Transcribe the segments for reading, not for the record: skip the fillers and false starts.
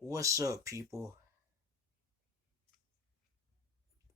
What's up, people?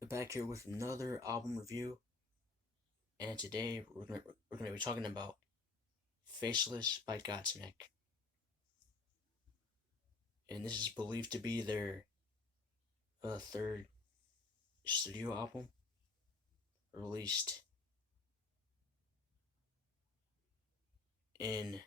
Back here with another album review, and today we're gonna be talking about "Faceless" by Godsmack, and this is believed to be their third studio album, released in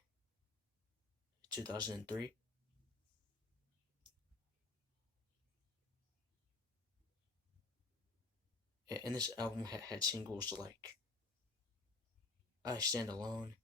2003. And this album had singles like "I Stand Alone,"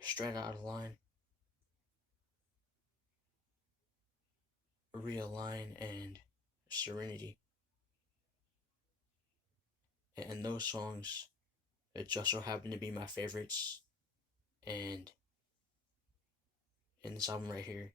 "Straight Out of Line," "Realign," and "Serenity." And those songs, it just so happen to be my favorites, and in this album right here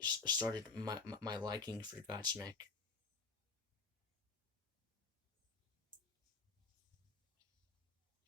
started my liking for Godsmack.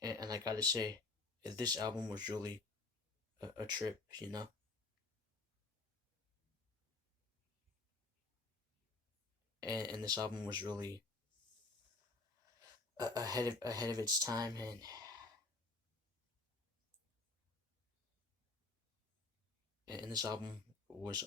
And I gotta say, this album was really a trip, you know? And this album was really ahead of its time, and this album was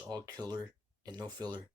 all killer and no filler.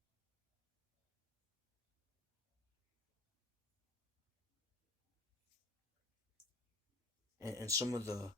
And some of the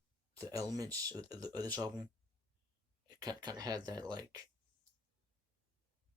elements of this album, it kind of had that like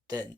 that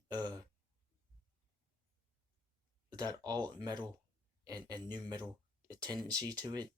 that alt metal and new metal tendency to it.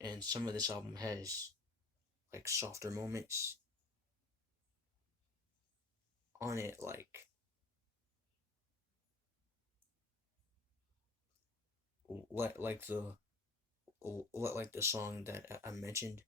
And some of this album has like softer moments on it, like the song that I mentioned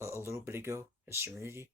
a little bit ago, Serenity.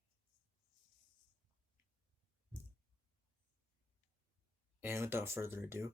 And without further ado,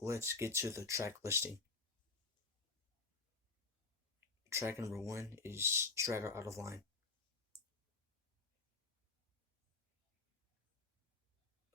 let's get to the track listing. Track number one is Straight Out of Line.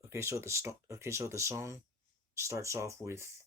Okay, so the song starts off with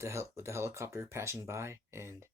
the helicopter passing by, and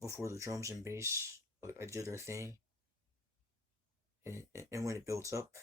before the drums and bass do their thing, and when it builds up,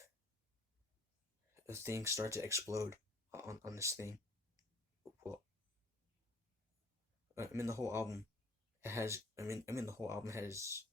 the things start to explode on this thing. Well, I mean the whole album has. I mean the whole album has.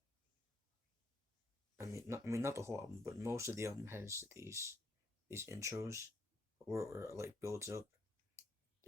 I mean not the whole album, but most of the album has these intros where it like builds up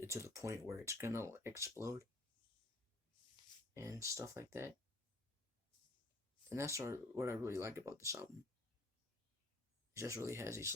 to the point where it's gonna explode and stuff like that. And that's what I really like about this album. It just really has these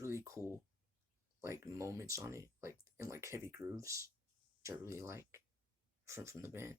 really cool like moments on it, like in like heavy grooves, which I really like from the band.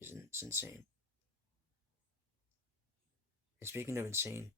It's insane. And speaking of insane,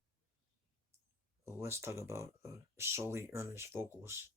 let's talk about Sully Erna's vocals.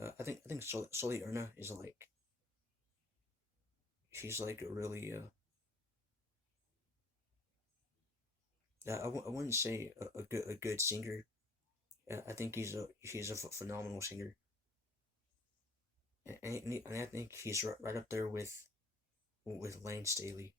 I think Sully Erna is like she's like a really I wouldn't say a good singer. I think he's a phenomenal singer, and I think he's right up there with Lane Staley,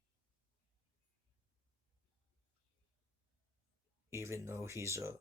even though he's a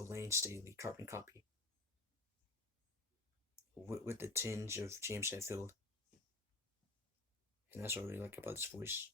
Lane Staley carbon copy with the tinge of James Hetfield, and that's what I really like about his voice.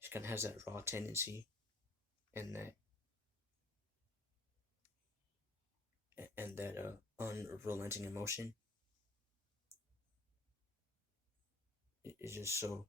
He kind of has that raw tendency and that unrelenting emotion. It's just so,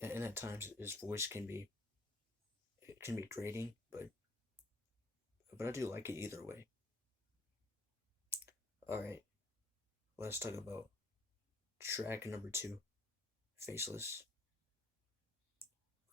and at times his voice can be grating, but I do like it either way. All right, let's talk about track number two, Faceless.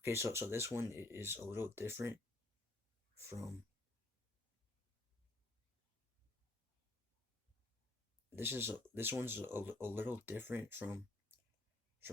Okay, so this one is a little different from this one's a little different from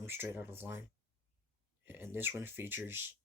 Straight Out of Line, and this one features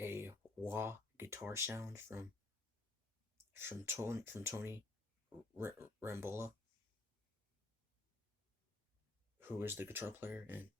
a wah guitar sound from Tony Rambola, who is the guitar player, and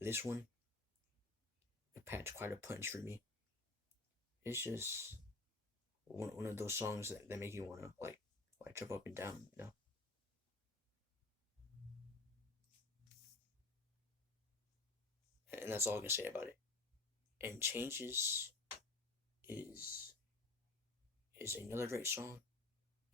this one it packed quite a punch for me. It's just one of those songs that make you wanna like jump up and down, you know. And that's all I can say about it. And Changes is is another great song.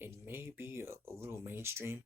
It may be a little mainstream,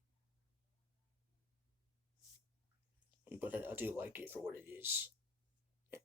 but I do like it for what it is.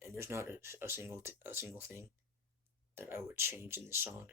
And there's not a single thing that I would change in this song.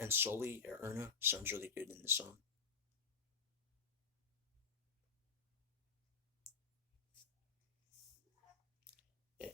And Soli Erna sounds really good in this song.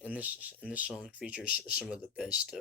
And this song features some of the best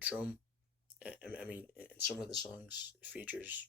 drum. I mean, in some of the songs features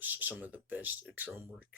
some of the best drum work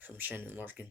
from Shannon Larkin.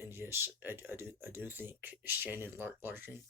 And yes, I do think Shannon Larkin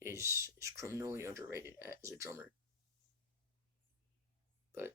is criminally underrated as a drummer. But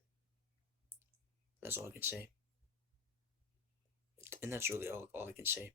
that's all I can say. And that's really all I can say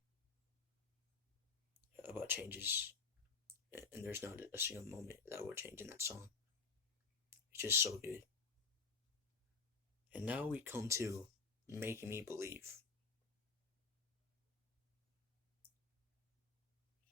about Changes. And there's not a single moment that would change in that song. It's just so good. And now we come to Make Me Believe.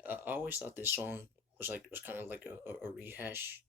I always thought this song was kind of like a rehash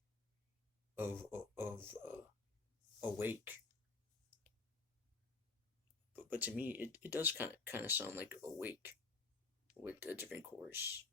of Awake, but to me it does kind of sound like Awake with a different chorus.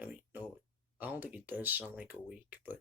I mean, no, I don't think it does sound like Awake, but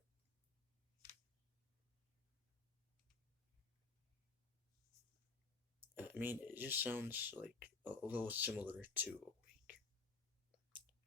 I mean it just sounds like a little similar to Awake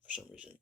for some reason.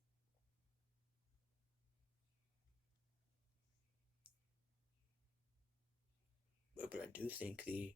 But I do think the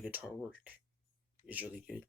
guitar work is really good.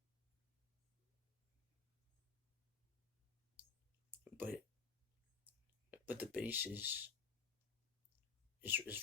But the bass is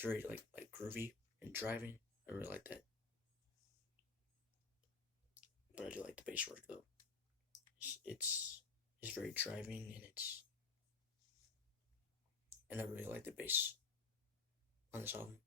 very like groovy and driving. I really like that. But I do like the bass work though. It's very driving and I really like the bass on this album.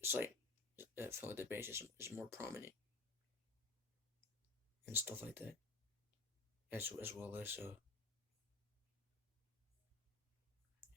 It's like I feel like the bass is more prominent and stuff like that, as well as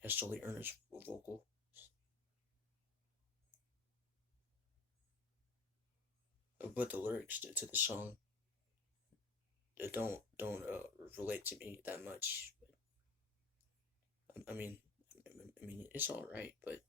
Sully Erna's vocal. But the lyrics to the song don't relate to me that much. I mean, it's all right, but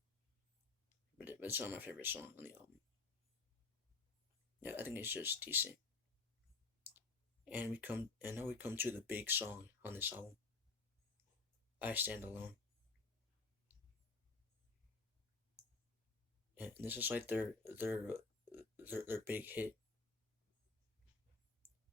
it's not my favorite song on the album. Yeah, I think it's just decent. And now we come to the big song on this album. I Stand Alone. And this is like their big hit.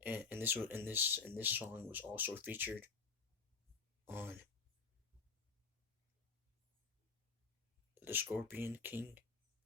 And this song was also featured on the Scorpion King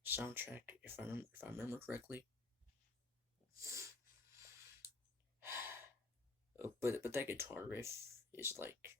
soundtrack, if I remember correctly. But that guitar riff is like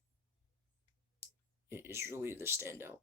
it is really the standout.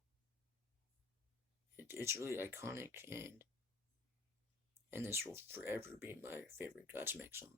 It's really iconic, and this will forever be my favorite Godsmack song.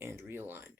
And Realign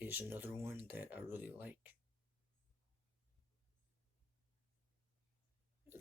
is another one that I really like.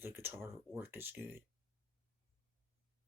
The guitar work is good.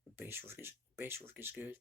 The bass work is good.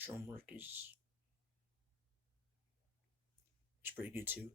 Drum work is pretty good too.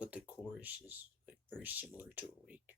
But the chorus is like very similar to Awake.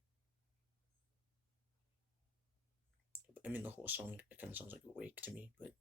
I mean, the whole song kind of sounds like Awake to me, but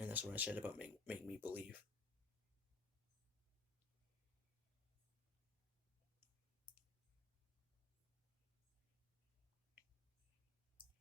and that's what I said about make me believe.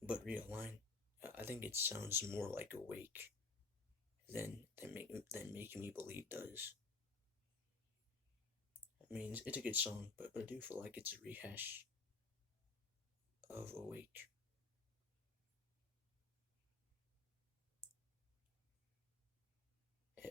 But Realign, I think it sounds more like Awake than Make Me Believe does. I mean, it's a good song, but I do feel like it's a rehash of Awake.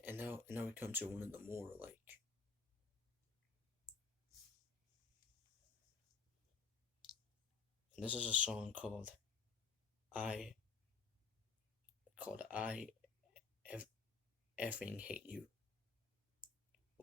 And now we come to one of the more like and this is a song I called I effing hate you,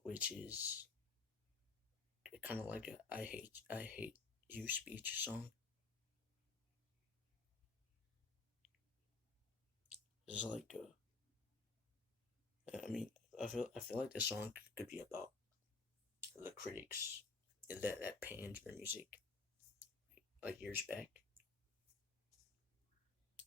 which is kind of like a I hate you speech song. It's like I mean, I feel like the song could be about the critics that panned their music like years back.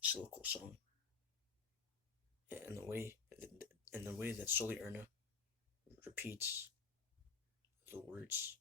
It's a little cool song, and the way that Sully Erna repeats the words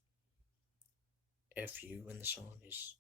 "f you" in the song is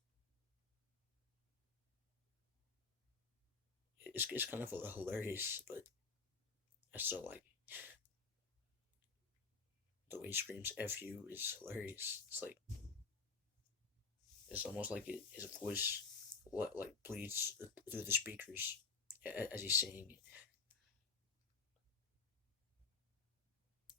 kind of hilarious, but I still like the way he screams "f you" is hilarious. It's almost like his voice like bleeds through the speakers as he's saying it.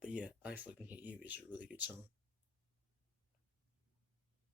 But yeah, I Fucking Hate You is a really good song.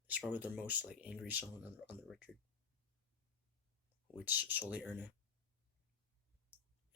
It's probably their most like angry song on the record, which Sully Erna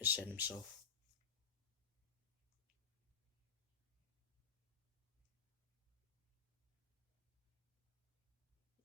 has said himself.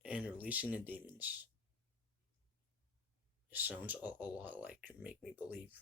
And Releasing the Demons, it sounds a lot like Make Me Believe.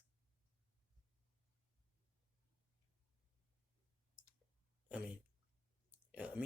I mean,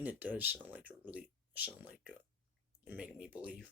it does sound like Make Me Believe,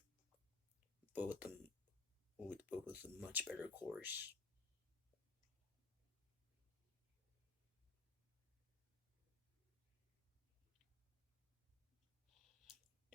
but with a much better chorus.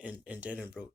And Dead and Broke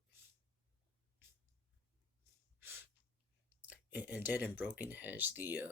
and Dead and Broken has the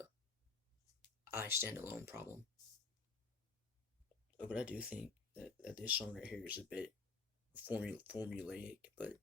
I Stand Alone problem. But I do think that this song right here is a bit formulaic, but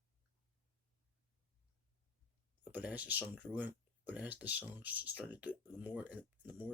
as the song grew, but as the song started to the more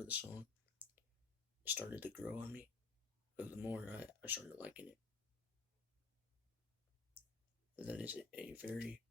the song started to grow on me, the more I started liking it. That is a very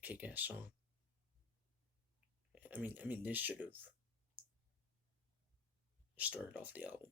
kick-ass song. I mean, this should have started off the album.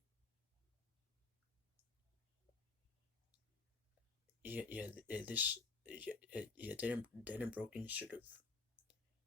Dead and Broken should have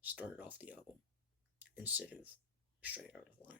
started off the album instead of Straight Out of Line.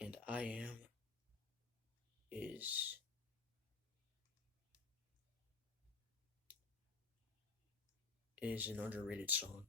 And I Am is an underrated song,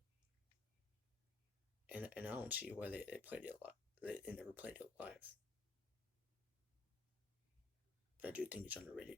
and I don't see why they played it live. They never played it live, but I do think it's underrated.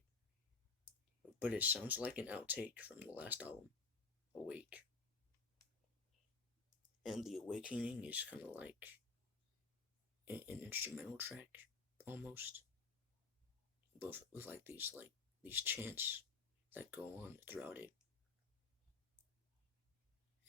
But it sounds like an outtake from the last album, Awake. And The Awakening is kind of like an instrumental track, almost, but with like these chants that go on throughout it,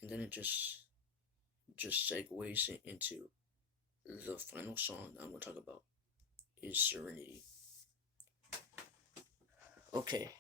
and then it just segues into the final song I'm going to talk about is Serenity. Okay.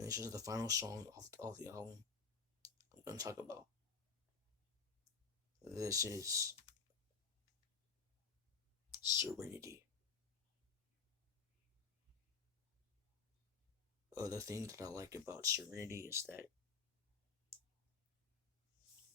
This is the final song of the album I'm going to talk about. This is Serenity. The thing that I like about Serenity is that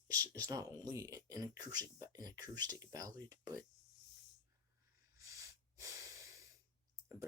it's not only an acoustic ballad, but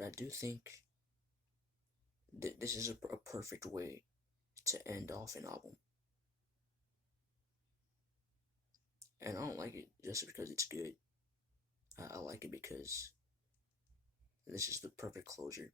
I do think this is a perfect way to end off an album. And I don't like it just because it's good. I like it because this is the perfect closure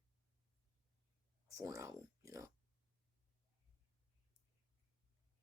for an album, you know?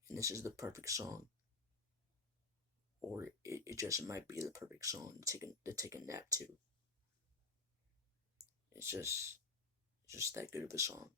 And this is the perfect song. Or it just might be the perfect song to take a nap to. It's just that good of a song.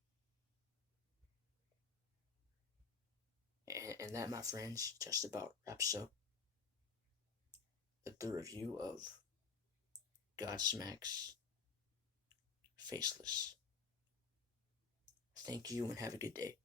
And that, my friends, just about wraps up the review of Godsmack's Faceless. Thank you and have a good day.